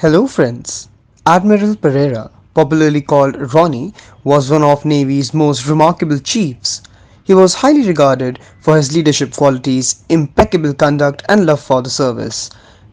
Hello friends. Admiral Pereira, popularly called Ronnie, was one of Navy's most remarkable chiefs. He was highly regarded for his leadership qualities, impeccable conduct and love for the service.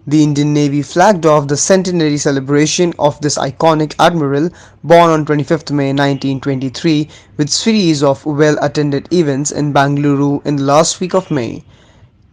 The Indian Navy flagged off the centenary celebration of this iconic admiral born on 25th May 1923 with series of well-attended events in Bangalore in the last week of May.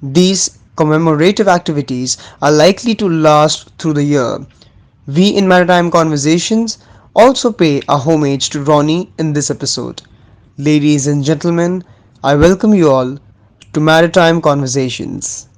These commemorative activities are likely to last through the year. We in Maritime Conversations also pay a homage to Ronnie in this episode. Ladies and gentlemen, I welcome you all to Maritime Conversations.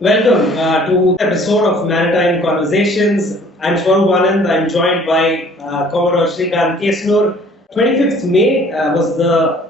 Welcome to the episode of Maritime Conversations. I'm Swarup. I'm joined by Commodore Srikanth Kesnur. 25th May was the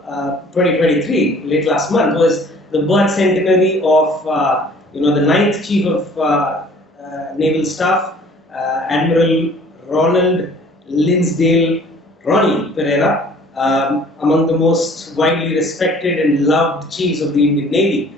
2023, late last month, was the birth centenary of the ninth Chief of Naval Staff, Admiral Ronald Lynsdale Ronnie Pereira, among the most widely respected and loved chiefs of the Indian Navy.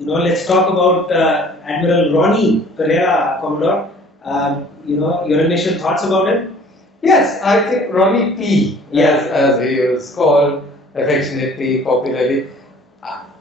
Let's talk about Admiral Ronnie Pereira, Commodore. Your initial thoughts about him? Yes, I think Ronnie P, as he was called affectionately, popularly,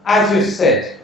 as you said,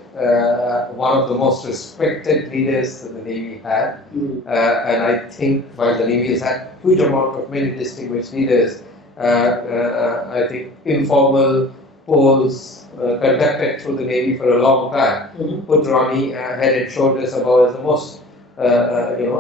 one of the most respected leaders that the Navy had. And I think while the Navy has had huge amount of many distinguished leaders, I think informal polls conducted through the Navy for a long time put Ronnie head and shoulders above as the most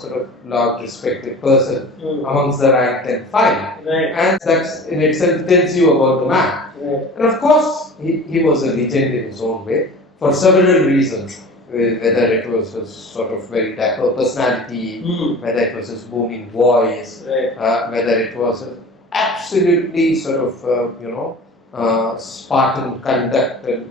sort of large respected person amongst the rank and file. Right. And that in itself tells you about the man. Right. And of course, he was a legend in his own way for several reasons. Whether it was his sort of very dapper personality, whether it was his booming voice, whether it was his absolutely sort of Spartan conduct and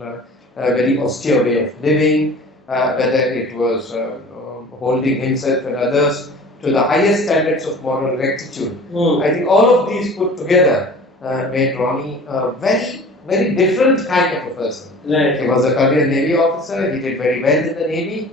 a very austere way of living, whether it was holding himself and others to the highest standards of moral rectitude. I think all of these put together made Ronnie a very, very different kind of a person. Right. He was a career Navy officer, he did very well in the Navy,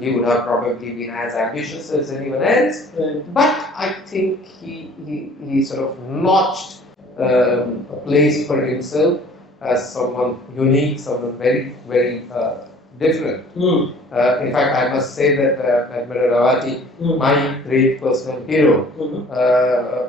he would have probably been as ambitious as anyone else, but I think he sort of notched a place for himself as someone unique, someone very, very different. In fact, I must say that Admiral Rawati, my great personal hero,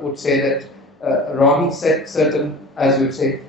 would say that Ronnie set certain, as you would say,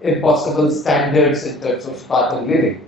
impossible standards in terms of Spartan living.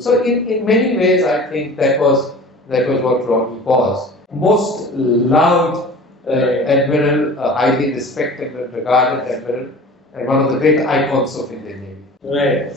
So, in many ways, I think that was what Ronnie was. Most loved Admiral, highly respected and regarded Admiral, and one of the great icons of Indian Navy. Right.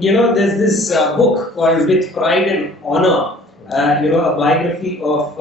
There's this book called With Pride and Honor, a biography of,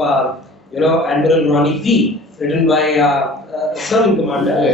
Admiral Ronnie P, written by serving commander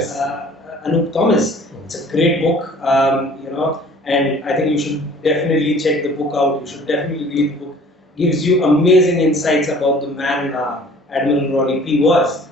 Anup Thomas. It's a great book, and I think you should definitely check the book out. You should definitely read the book. Gives you amazing insights about the man Admiral Ronnie P was.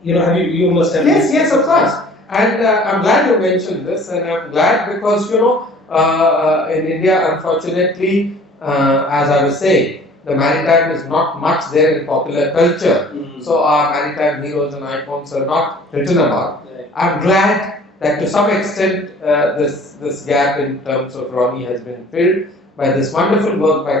You must have. Yes, of course. And I'm glad you mentioned this, and I'm glad because in India, unfortunately, as I was saying, the maritime is not much there in popular culture. So our maritime heroes and icons are not written about. Right. I'm glad that to some extent this gap in terms of Ronnie has been filled by this wonderful work by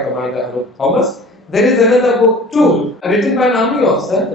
Commander Anup Thomas. There is another book too, written by an army officer,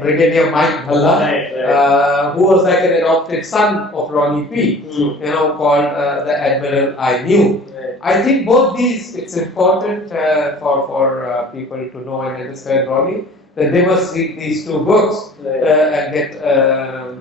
Brigadier Mike Bhalla, who was like an adopted son of Ronnie P, called The Admiral I Knew. I think both these, it's important for people to know and understand Ronnie, that they must read these two books and get a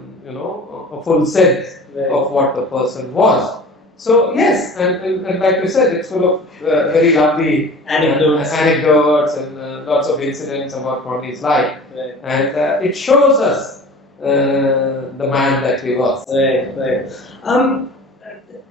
full sense of what the person was. So yes, and like you said, it's full of very lovely anecdotes and lots of incidents about Ronnie's life, and it shows us the man that he was. Right.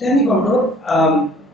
Tell me, Commodore,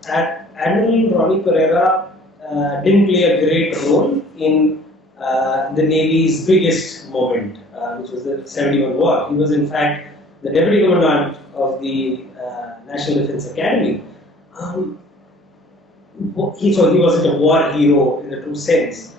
Admiral Ronnie Pereira didn't play a great role in the Navy's biggest moment, which was the 71 War. He was in fact the Deputy Commandant of the National Defence Academy. He wasn't a war hero in the true sense.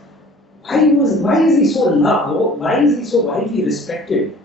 why is he so loved? Why is he so widely respected?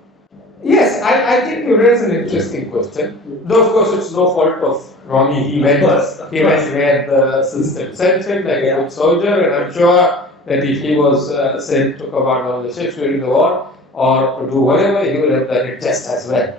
Yes, I think you raise an interesting question. Though, of course, it's no fault of Ronnie. He went where the system sent him like a good soldier, and I'm sure that if he was sent to command on the ships during the war or to do whatever, he would have done it just as well.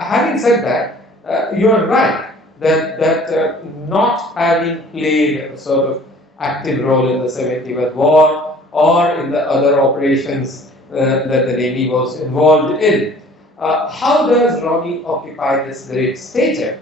Having said that, you are right that not having played a sort of active role in the 71st war or in the other operations that the Navy was involved in. How does Ronnie occupy this great stature?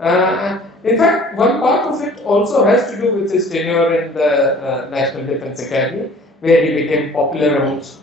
In fact, one part of it also has to do with his tenure in the National Defence Academy, where he became popular amongst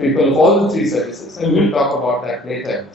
people of all the three services, and we'll talk about that later.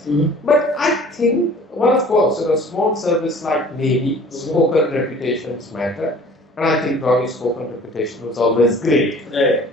But I think, well, of course, in a small service like Navy, spoken reputations matter, and I think Ronnie's spoken reputation was always great. Right.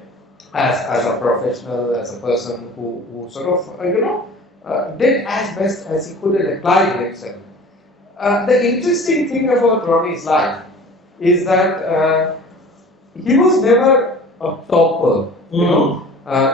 As a professional, as a person who sort of, did as best as he could and applied himself. The interesting thing about Ronnie's life is that he was never a topper,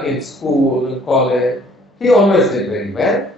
in school, in college. He always did very well.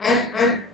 And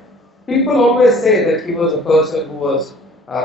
people always say that he was a person who was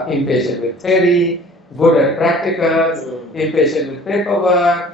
impatient with theory, good at practicals, impatient with paperwork,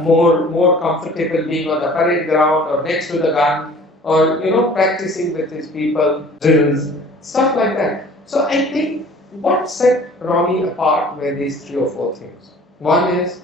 more comfortable being on the parade ground or next to the gun, or practicing with his people, drills, stuff like that. So I think what set Ronnie apart were these 3 or 4 things. One is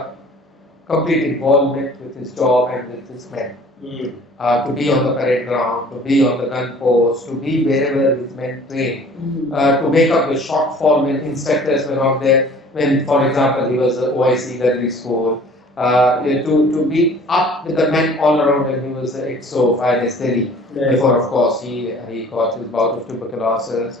complete involvement with his job and with his men. To be on the parade ground, to be on the gun post, to be wherever his men train, to make up the shortfall when inspectors were not there. When, for example, he was at OIC Gunnery School, to be up with the men all around him. He was the XO finest Delhi. Before, of course, he got his bout of tuberculosis.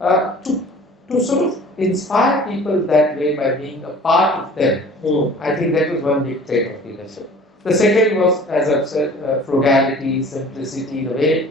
To sort of inspire people that way by being a part of them, I think that was one big trait of leadership. The second was, as I've said, frugality, simplicity, the way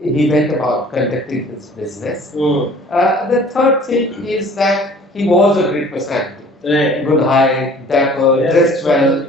he went about conducting his business. The third thing is that he was a great personality. Right. Good height, dapper, dressed well,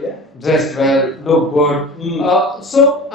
looked good. So,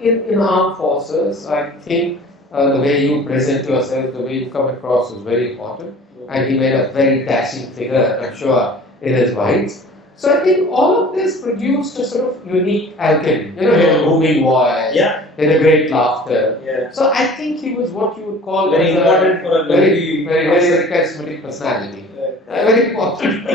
in armed forces, I think the way you present yourself, the way you come across is very important. And he made a very dashing figure, I'm sure, in his whites. So I think all of this produced a sort of unique alchemy, a booming voice, and a great laughter. So I think he was what you would call very important for a very charismatic personality. Very important.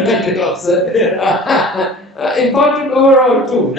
Important overall too.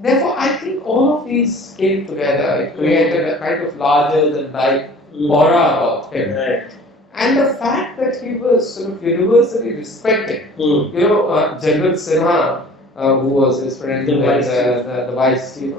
Therefore, I think all of these came together. It created a kind of larger than life aura about him. Right. And the fact that he was sort of universally respected. General Sinha, who was his friend, the vice chief,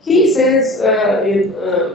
he says,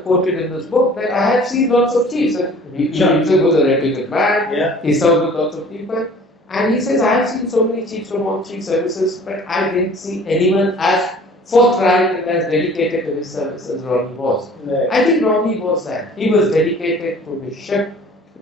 quoted in this book, that I have seen lots of chiefs. And he himself was a reputed man. He served with lots of people. And he says, I have seen so many chiefs from all chief services, but I didn't see anyone as forthright and as dedicated to his service as Ronnie was. Right. I think Ronnie was that. He was dedicated to his ship,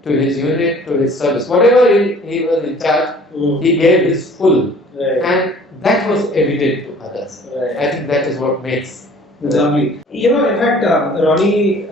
to his unit, to his service. Whatever he was in charge, he gave his full. Right. And that was evident to others. Right. I think that is what makes. Lovely. In fact, Ronnie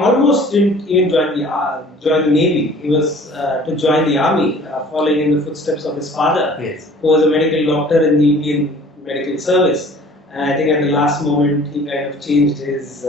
almost didn't even join the Navy. He was to join the army, following in the footsteps of his father, who was a medical doctor in the Indian medical service. And I think at the last moment, he kind of changed his,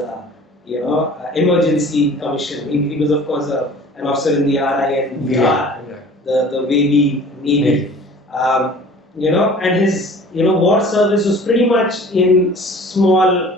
emergency commission. He was, of course, an officer in the RINVR, the Navy Navy. And his war service was pretty much in small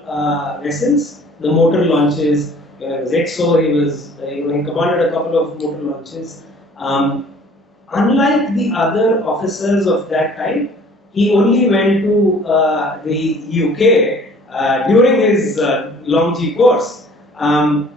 vessels, the motor launches. He was XO, he commanded a couple of motor launches. Unlike the other officers of that time, he only went to the UK during his long G course. That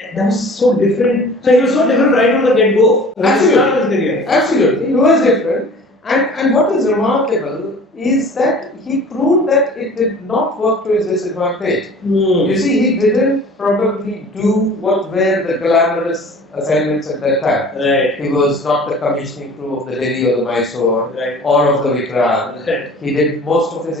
was so different. So he was so different right from the get-go. Absolutely. He was different. And what is remarkable is that he proved that it did not work to his disadvantage. You see, he didn't probably do what were the glamorous assignments at that time. Right. He was not the commissioning crew of the Delhi or the Mysore or of the Vikrant. He did most of his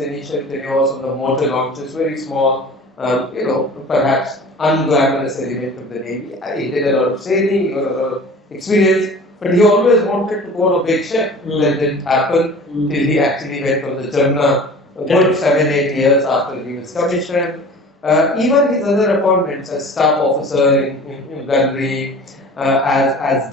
initial tenures on the motor launches, very small, perhaps unglamorous element of the Navy. He did a lot of sailing, he got a lot of experience, but he always wanted to go on a big ship. That didn't happen till he actually went on the Jamna a good 7-8 years after he was commissioned. Even his other appointments as staff officer in gunnery, as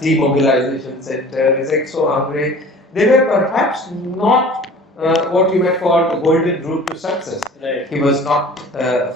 demobilization center, as exo-armory, they were perhaps not what you might call the golden route to success. Right. He was not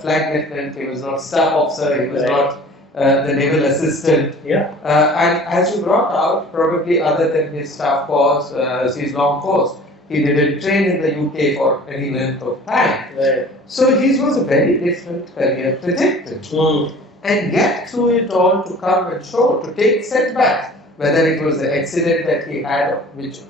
flag lieutenant, he was not staff officer, he was not the naval assistant. Yeah. And as you brought out, probably other than his staff course, his long course, he didn't train in the UK for any length of time. Right. So his was a very different career trajectory. And get through it all to come and show, to take setbacks, whether it was the accident that he had, which,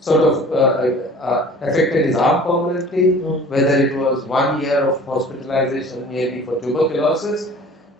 sort of affected his arm permanently, whether it was 1 year of hospitalization nearly for tuberculosis.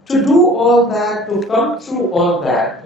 To do all that, to come through all that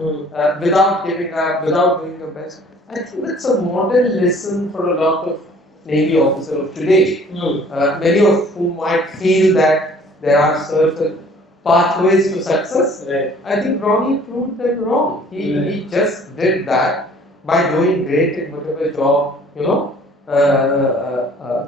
without giving up, without doing the best, I think that's a model lesson for a lot of Navy officers of today. Many of whom might feel that there are certain pathways to success. Right. I think Ronnie proved them wrong. He just did that by doing great in whatever job,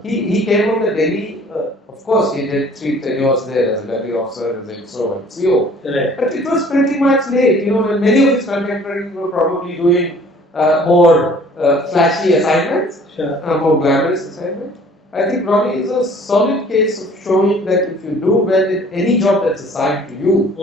he came on the Delhi, of course he did 3 tenures there as a gunnery officer, as XO and CO. Right. But it was pretty much late, when many of his contemporaries were probably doing more flashy assignments, more glamorous assignments. I think Ronnie is a solid case of showing that if you do well in any job that's assigned to you,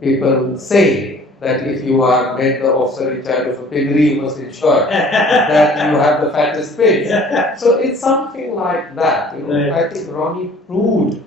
people say that if you are made the officer in charge of a piggery, you must ensure that you have the fattest pigs. So it's something like that. Right. I think Ronnie proved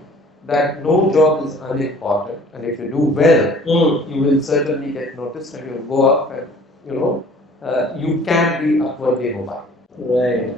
that no job is unimportant, and if you do well, you will certainly get noticed, and you will go up, and you can be upwardly mobile. Right.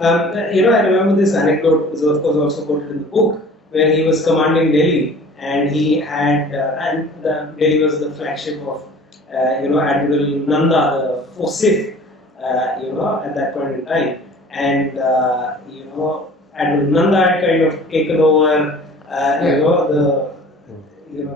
I remember this anecdote was of course also quoted in the book when he was commanding Delhi, and he had Delhi was the flagship of Admiral Nanda, the Forsyth, at that point in time, and Admiral Nanda had kind of taken over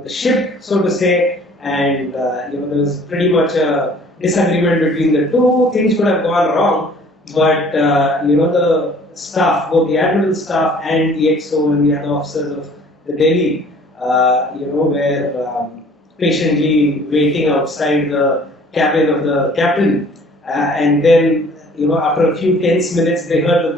the ship, so to say, and there was pretty much a disagreement between the two. Things could have gone wrong, but the staff, both the admiral staff and the XO and the other officers of the Delhi, were patiently waiting outside the cabin of the captain, and then after a few tense minutes, they heard the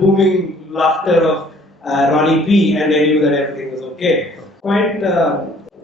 booming laughter of Ronnie P, and they knew that everything was okay. Quite,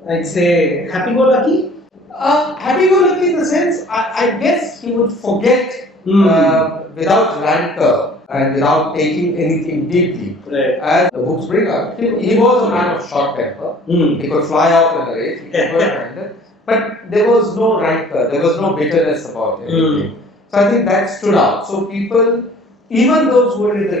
I'd say, happy-go-lucky. Happy-go-lucky in the sense, I guess he would forget without rancor and without taking anything deeply. Right. As the books bring up, he was a man of short temper. He could fly off in a race, he could handle, but there was no rancor, there was no bitterness about anything. So I think that stood out. So people, even those who were in the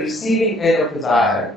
receiving end of his ire,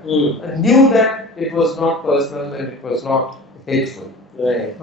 knew that it was not personal and it was not hateful. Right.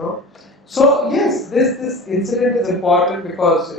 So yes, this incident is important because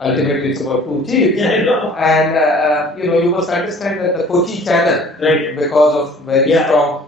ultimately it's about 2 chiefs. Yeah, I know. And you must understand that the Kochi channel, Right. because of very strong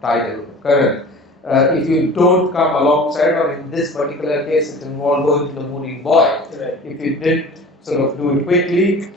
tidal current, if you don't come alongside, or in this particular case it involved going to the mooring buoy. Right. If you didn't sort of do it quickly,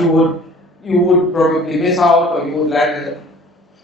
you would probably miss out, or you would land in an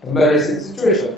embarrassing situation.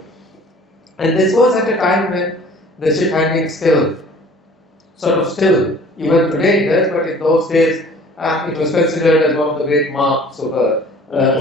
And this was at a time when the ship handling still, even today it does, but in those days it was considered as one of the great marks of a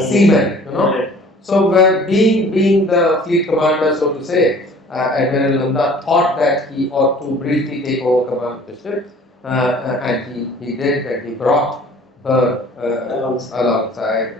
seaman, Right. So being the fleet commander, so to say, Admiral Nanda thought that he ought to briefly take over command of the ship, and he did, and he brought her alongside.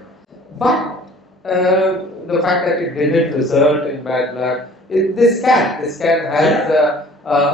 But the fact that it didn't result in bad luck, this can have the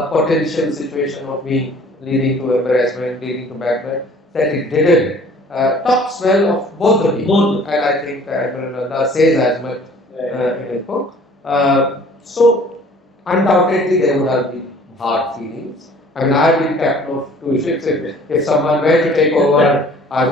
potential situation of leading to embarrassment, leading to bad luck. That it didn't talks well of both the people. Both. And I think Admiral Nanda says as much in his book. So undoubtedly there would have been hard feelings. I mean, I have been captain of two ships. If someone were to take over, I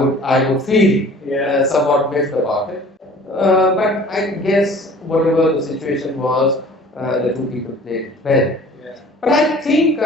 would feel somewhat miffed about it. But I guess whatever the situation was, the two people played well. But I think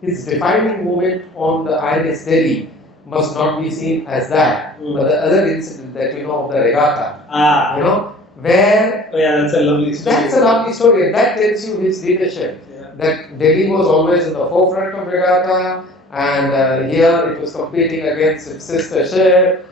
his defining moment on the INS Delhi must not be seen as that, but the other incident that of the regatta, where that's a lovely story. That's a lovely story, and that tells you his leadership. That Delhi was always in the forefront of regatta, and here it was competing against its sister ship.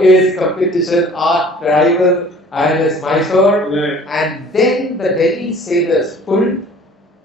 His competition, art rival, INS Mysore, and then the Delhi sailors pulled.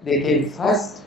They came first,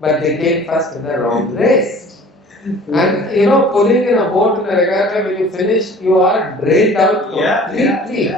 but they came first in the wrong race. And pulling in a boat in a regatta, when you finish, you are drained out completely.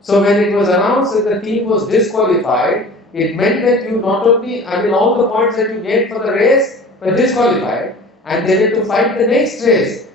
So when it was announced that the team was disqualified, it meant that you not only, all the points that you gained for the race were disqualified, and they had to fight the next race,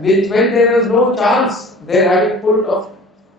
which meant there was no chance they're having pulled of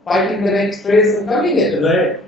fighting the next race and coming in. Right.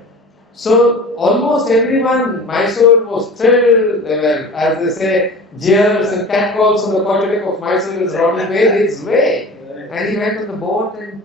So almost everyone, Mysore was thrilled. There were, as they say, jeers and catcalls on the quarterdeck of Mysore as Ronnie made his way. And he went on the boat, and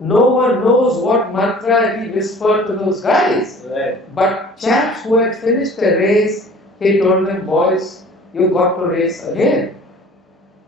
no one knows what mantra he whispered to those guys. But chaps who had finished the race, he told them, boys, you got to race again.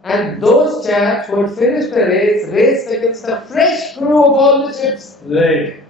And those chaps who had finished the race raced against a fresh crew of all the ships. Right.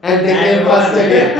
And they came first again.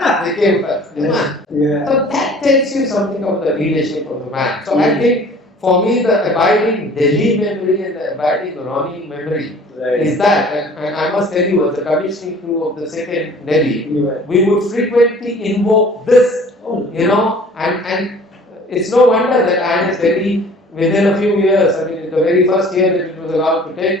They came first. So that tells you something of the leadership of the man. So I think for me the abiding Delhi memory and the abiding Ronnie memory is that. And I must tell you, as the commissioning crew of the second Navy, we would frequently invoke this, and it's no wonder that INS Delhi, within a few years, in the very first year that it was allowed to take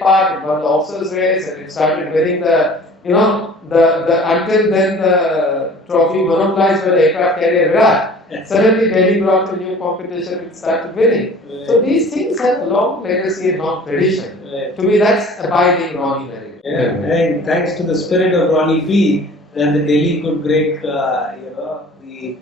part, it won the officers' race, and it started winning the until then the trophy monopolized by the aircraft carrier Virat. Suddenly Delhi brought a new competition and started winning. So these things have a long legacy and long tradition. To me, that's abiding Ronnie memory. And thanks to the spirit of Ronnie P, then the Delhi could break, the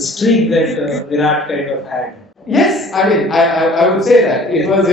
streak that Virat kind of had. Yes, I would say that it was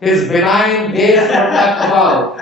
his benign gaze from up above.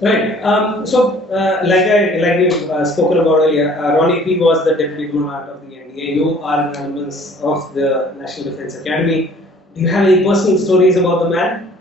Right. Like we've spoken about earlier, Ronnie P was the Deputy Commandant of the NDA. You are an alumnus of the National Defence Academy. Do you have any personal stories about the man?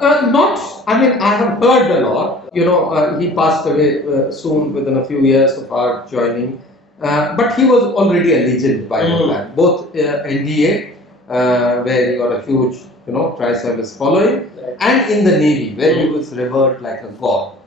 I have heard a lot. He passed away soon, within a few years of our joining. But he was already a legend by the time. Both NDA, where he got a huge, tri-service following, and in the Navy, where he was revered like a god.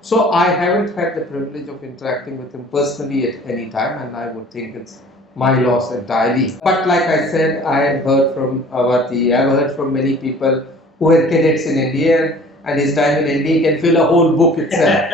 So I haven't had the privilege of interacting with him personally at any time, and I would think it's my loss entirely. But like I said, I have heard from Avati, I've heard from many people who were cadets in India, and his time in NDA can fill a whole book itself.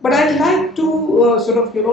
But I'd like to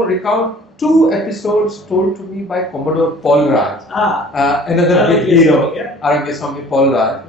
recount two episodes told to me by Commodore Paul Raj, another big hero, Aragaswamy Paul Raj,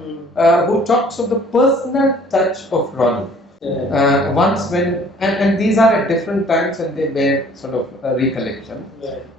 who talks of the personal touch of Ronnie. Once when, and these are at different times and they bear sort of a recollection.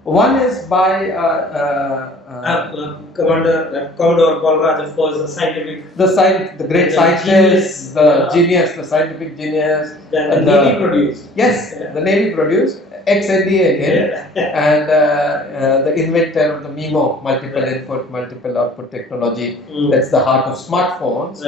One is by Commodore Paul Raj, of course, the great scientist, the genius, the scientific genius. The Navy produced. Yes, the Navy produced, ex-NDA again, and the inventor of the MIMO, multiple input, multiple output technology. That's the heart of smartphones.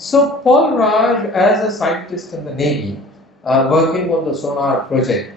So Paul Raj, as a scientist in the Navy, working on the sonar project,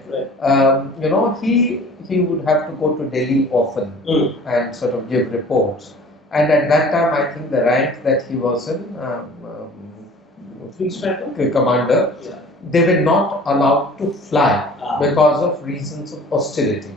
he would have to go to Delhi often and sort of give reports. And at that time, I think the rank that he was in, commander, they were not allowed to fly because of reasons of austerity.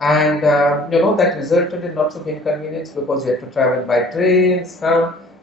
And that resulted in lots of inconvenience because he had to travel by trains.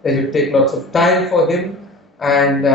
It would take lots of time for him, and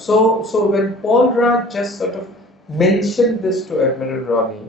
so when Paul Raj just sort of mentioned this to Admiral Ronnie,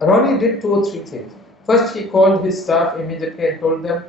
Ronnie did 2 or 3 things. First, he called his staff immediately and told them,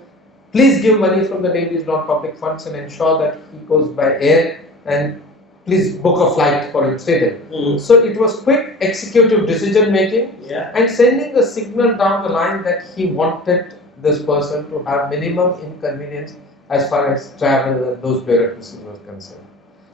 please give money from the Navy's non-public funds and ensure that he goes by air, and please book a flight for its return. So it was quick executive decision making, and sending a signal down the line that he wanted this person to have minimum inconvenience as far as travel and those bureaucracies were concerned.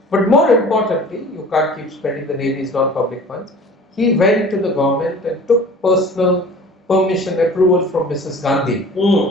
But more importantly, you can't keep spending the Navy's non-public funds. He went to the government and took personal permission approval from Mrs. Gandhi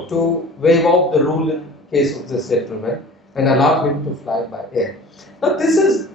to waive off the rule in case of this gentleman and allow him to fly by air. Now this is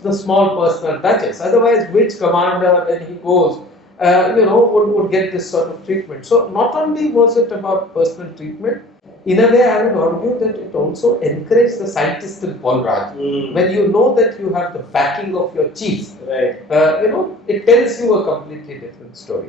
the small personal touches. Otherwise, which commander when he goes, would get this sort of treatment? So not only was it about personal treatment, in a way I would argue that it also encouraged the scientist in Paul Raj. When you know that you have the backing of your chief, it tells you a completely different story.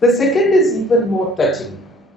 The second is even more touching.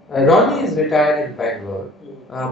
Ronnie is retired in Bangalore.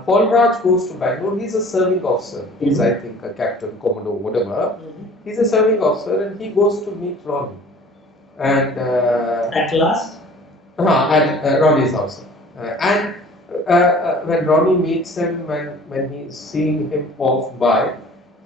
Paul Raj goes to Bangalore. He's a serving officer. He's, I think, a captain, commodore, whatever. He's a serving officer, and he goes to meet Ronnie. And at last, at Ronnie's house. When Ronnie meets him, when he's seeing him off by,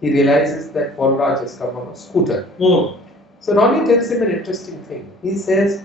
he realizes that Paul Raj has come on a scooter. So Ronnie tells him an interesting thing. He says,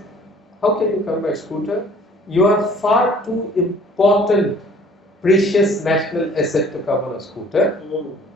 "How can you come by scooter? You are far too important, precious national asset to come on a scooter."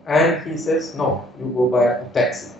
And he says, "No, you go by a taxi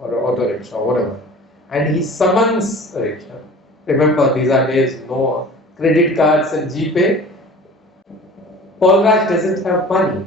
or an auto rickshaw, or whatever." And he summons a rickshaw. Remember, these are days no credit cards and GPay. Paul Raj doesn't have money.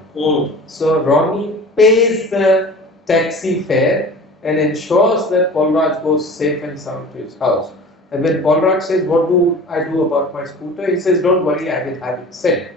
So Ronnie pays the taxi fare and ensures that Paul Raj goes safe and sound to his house. And when Paul Raj says, "What do I do about my scooter?" he says, "Don't worry, I will have it sent."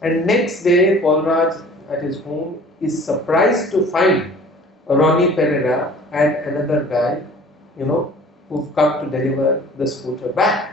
And next day, Paul Raj at his home is surprised to find Ronnie Pereira and another guy, who've come to deliver the scooter back.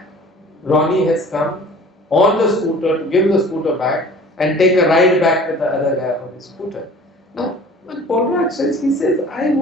Ronnie has come on the scooter to give the scooter back and take a ride back with the other guy on his scooter. Now, when Paul Raj says, he says, I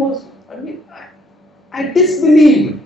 disbelieved.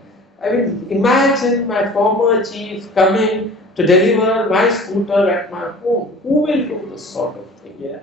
Imagine my former chief coming to deliver my scooter at my home. Who will do this sort of thing?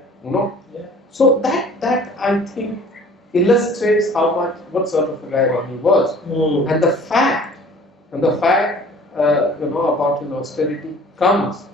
So that I think illustrates what sort of a guy Ronnie was. And the fact about his austerity comes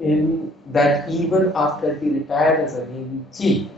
in that even after he retired as a Navy chief,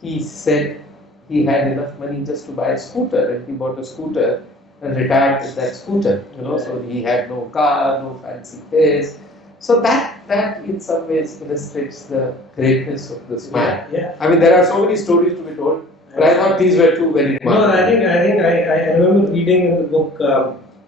he said he had enough money just to buy a scooter, and he bought a scooter and retired with that scooter. So he had no car, no fancy place. So that in some ways illustrates the greatness of this man. There are so many stories to be told, but I thought these were two very remarkable. No, I remember reading in the book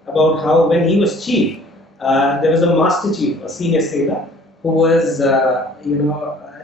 about how when he was chief, there was a master chief, a senior sailor, who was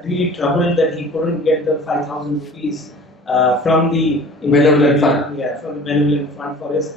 really troubled that he couldn't get the 5,000 rupees from the benevolent fund. From the benevolent fund for his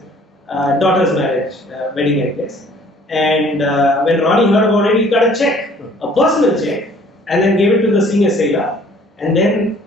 daughter's marriage, wedding necklace. And when Ronnie heard about it, he got a check, a personal check, and then gave it to the senior sailor, and then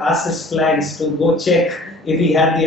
asked his flags to go check if he had the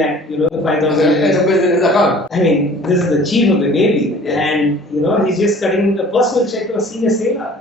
5,000 in his account. This is the chief of the Navy, and he's just cutting a personal check to a senior sailor.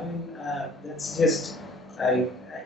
That's just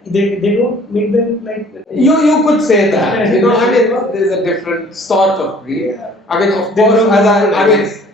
they don't make them like you could say that. There's a different sort of greed. Of course,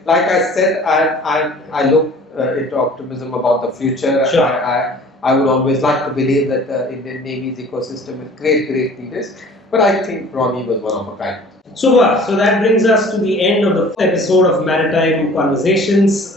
like I said, I look into optimism about the future. Sure. I would always like to believe that the Indian Navy's ecosystem will create great leaders, but I think Ronnie was one of a kind. Super. So that brings us to the end of the episode of Maritime Conversations.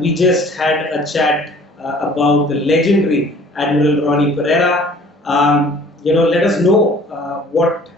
We just had a chat about the legendary Admiral Ronnie Pereira. Let us know what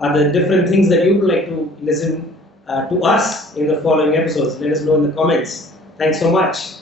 are the different things that you would like to listen to us in the following episodes. Let us know in the comments. Thanks so much.